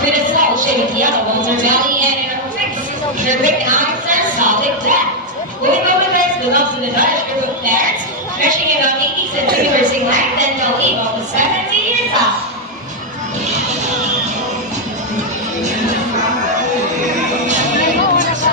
with a slight shade of yellow on her belly and in her face. Her big eyes are solid black. Moving over legs belongs to the large group of parents, measuring about 80 centimeters in length and weighing over 70 years old.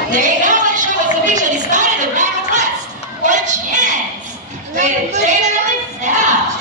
There you go, let's show what's officially started the round quest for chance with trainer Lizelle.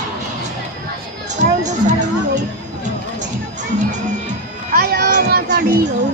Ayaw nga sa Rio.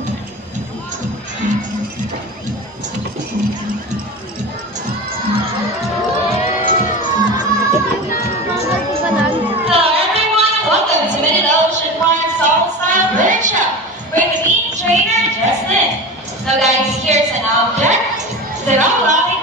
Hello everyone, welcome to Manila Ocean Park Soul Style Bridge Show with the team trainer Justin. So guys, here's an object that all allowing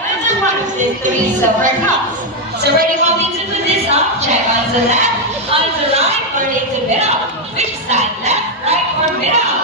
with 3 silver cups. So ready for me to put this object on the left, on the right, or in the middle? Which side? Left, right, or middle?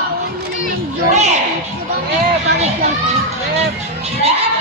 Where? Left?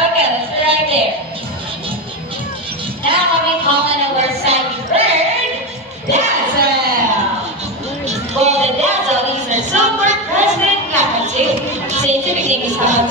Okay, let's put it right there. Now when we call on our side bird, dazzle. Well, the dazzle, these are silver crescent cockatoo. Scientific name is called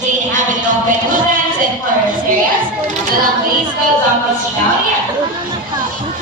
They have it in open woodlands and forest areas along the east coast of Australia.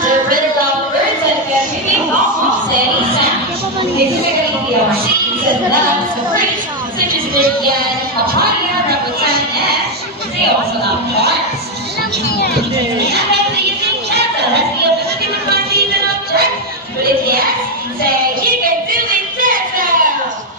They're pretty long birds and can mimic almost any sound. They typically feel seeds and nuts and fruits such as durian, papaya, rambutan, and they also love plants. And then the unique chapter has the ability to find these an object. But if yes, say you can do it, Dazzle!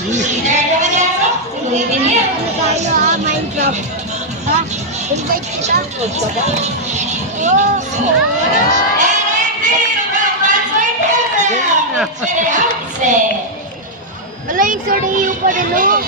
There you go, Dazzle. We believe in you. Minecraft. Ha? Invite kita. Wala yung sa Rio pa rin, no?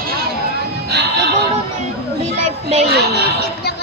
Siguro real life play yun.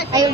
Ayun.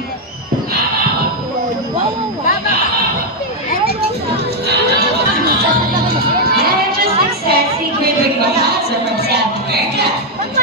Just sexy Greek bananas are from South America.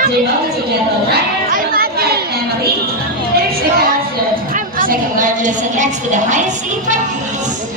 They're known as a gentle rider family. It's because they're second largest and next to the highest sea properties.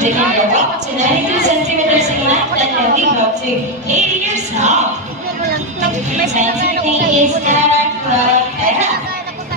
They can go up to 92 centimeters in length and they'll be up to 80 years long. Scientific name is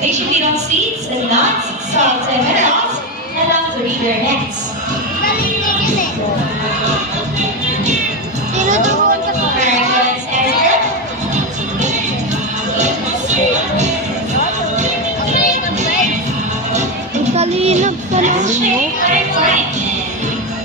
They should feed on seeds and nuts, salts and minerals, along to read their necks.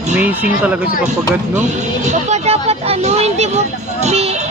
Amazing talaga si Papagad, no? Papa, dapat hindi mo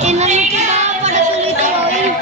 inano ba para tuloy-tuloy.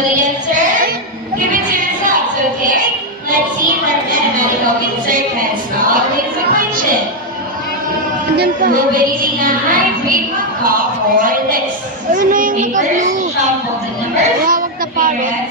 The answer? Give it to yourselves, okay? Let's see if our mathematical insert can solve this equation. We'll be using a hybrid call for this. Ayun na yung First, shuffle the numbers. Wawag na parot.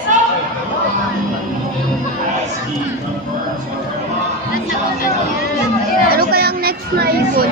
Ano kayang next na ipon?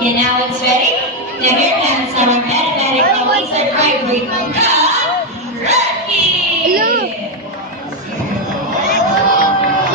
And now it's ready. Now here comes our mathematical insert hybrid call. Ready!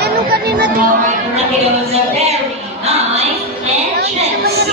Ano kanina din? Alright, Rocky, that was a very nice entrance.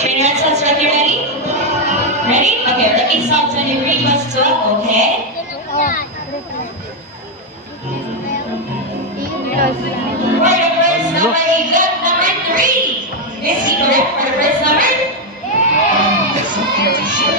Trainer, let's Rocky, ready? Ready? Okay, let me stop on your green bus 12, okay? For the first number, you got number 3. Is he correct for the first number?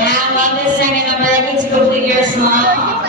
Now on the second number, I need to complete your song.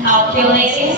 Calculating,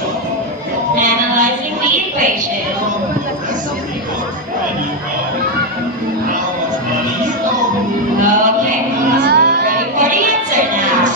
analyzing the equation. Okay, ready for the answer now.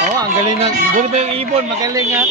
Oh, ang galing na. Doon ba yung ibon? Magaling ha.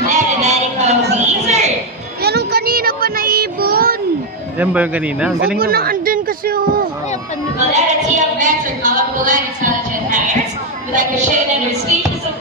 Mathematical wizard. Yan ang kanina pa na ibon. Yan ba yung kanina? Ang galing Opo na. nang andun kasi Well, that is the answer column below intelligent parents. We'd like to share that their speeches of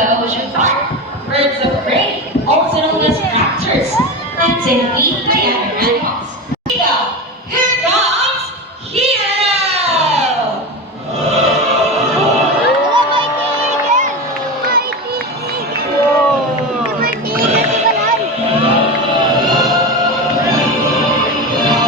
the ocean park. Birds of prey, also known as raptors, plants and big diameter animals. Here comes Hero!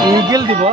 Eagle, di ba?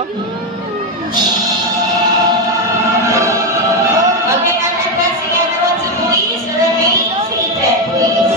Okay, I'm requesting everyone to please remain seated, please.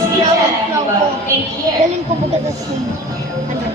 Seated, everyone. Thank you. Galing ko baga sa swing. Ano?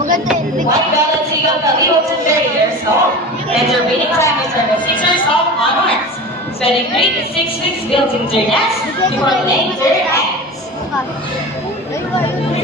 Maganda yun. Big White Velvet Seagull Calibo to 30 years old. And their breeding time is from 6 years old onwards. Spending 3 to 6 weeks building their nest before laying their eggs.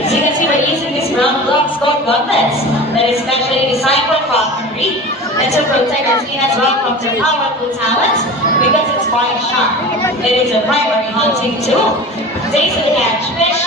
As you can see, we're using these round blocks called gauntlets that is specially designed for falconry and to protect our skin as well from their powerful talons because it's quite sharp. It is a primary hunting tool. They easily catch fish,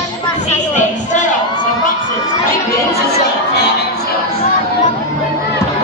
sea snakes, turtles, and foxes, penguins, as well as anteaters.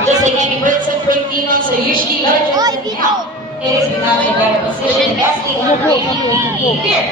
Just like any birds of prey, females are usually larger than the male. It is because of their position bestly on breeding behavior.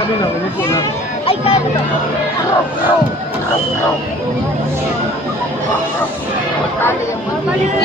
Sabi na, umupo na. Ay, kaya ba?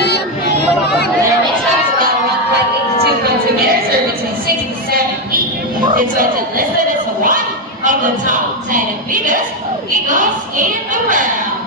Their wingspan is about 1.8 to 2 centimeters, or between 6 to 7 feet. It's listed as one of the top 10 biggest eagles in the world.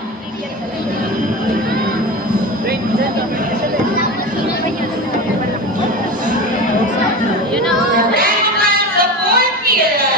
The grand class of fourth hero,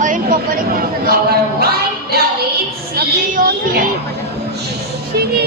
Ayun po, balik na sa doon. our white-bellied sea eagle.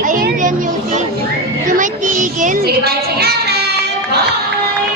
Ayun din yung si may tigil. Say bye to Aaron. Bye.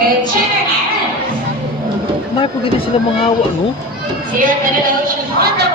And Cheddar Aaron. May po dito sila mga hawa, no? Here at the ocean on the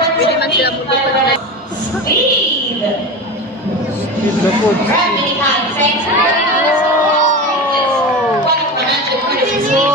speed. Speed na po. Rapidly high, thanks to the one of the magic species of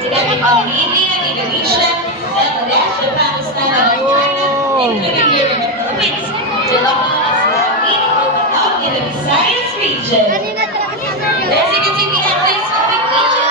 together with India, Indonesia, Bangladesh, Pakistan, and China, including here in the Philippines, belong as the meaningful out in the Visayas region. Kanina talaga siya. As you can see, we have these open beaches.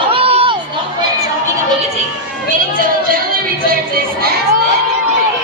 Open beaches known for its talking ability, meaning to generally return to its nest and prey.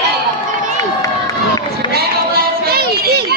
Dragon Blast Beaches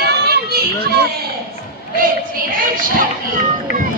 with Peter Chucky.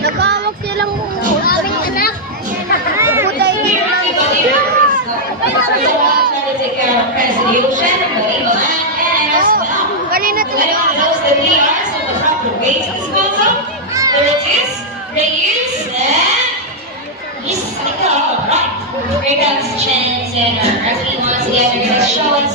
Nagkawag silang aming anak. Putay Here nila. to believers. We all try to take care of friends in the ocean, marine land, and as well. Kanina When talaga. it knows that we are so the proper ways to dispose of, reduce, reuse, and recycle. Right. Here comes Chance and our team once again. They're going to show us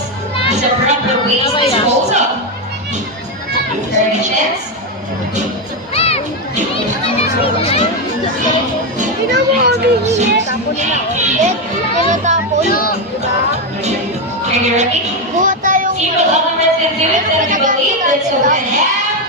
the proper ways to dispose of. Ready, Chance? Tignan mo, bigyan. Tapon nila. Tinatapon. Diba? Are you ready? Buha tayong... Zero elements can do it, and we believe that you can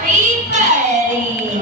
everybody.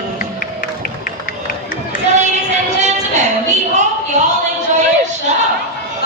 So, ladies and gentlemen, we hope you all enjoy your show.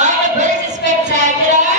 Are the birds spectacular?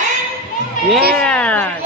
Yeah!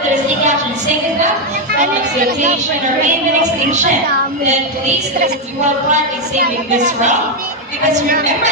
There's the caption singing them, and expectation or even extinction. Then please listen to our part in saving this row, because remember,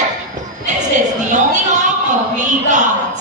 this is the only home we got.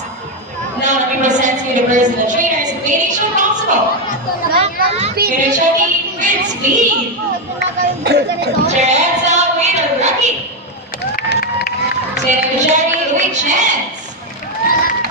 Now let me present to you the birds and the trainers who made each possible. Trainer Chucky with speed. Trainer Elsa with a Rocky. Trainer Jerry with chance.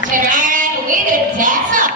Trainer Aaron with a dance up.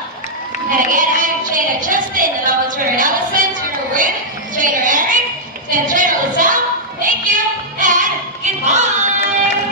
And again, I'm Trainer Justin, along with Trainer Allison, Trainer Wynn, Trainer Eric, and Trainer Lizelle. Thank you, and goodbye.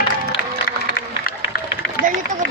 Ganito ko,